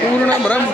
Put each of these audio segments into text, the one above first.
पूर्ण ब्रह्म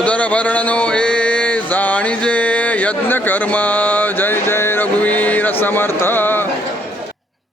उदरभरणनो ए जाणीजे यज्ञ कर्म. जय जय रघुवीर समर्थ.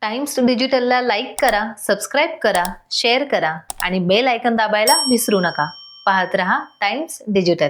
टाइम्स डिजिटलला लाईक करा, सबस्क्राईब करा, शेअर करा आणि बेल आयकॉन दाबायला विसरू नका. पाहत रहा टाइम्स डिजिटल.